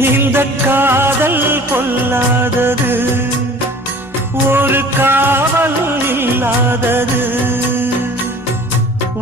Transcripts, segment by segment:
இந்த காதல் பொல்லாதது, ஒரு காவல் இல்லாதது.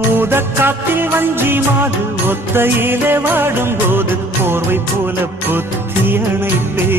ஊதக்காத்தில் வஞ்சி மாது ஒத்தையிலே வாடும் போது போர்வை போல புத்தி அணைப்பே.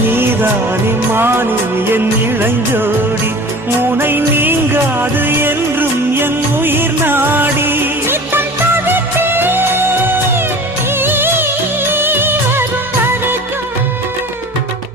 நீதானே மானே என் இளஞ்சோடி, உனை நீங்காது என்றும் என் உயிர் நாடி.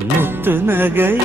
முத்து நகை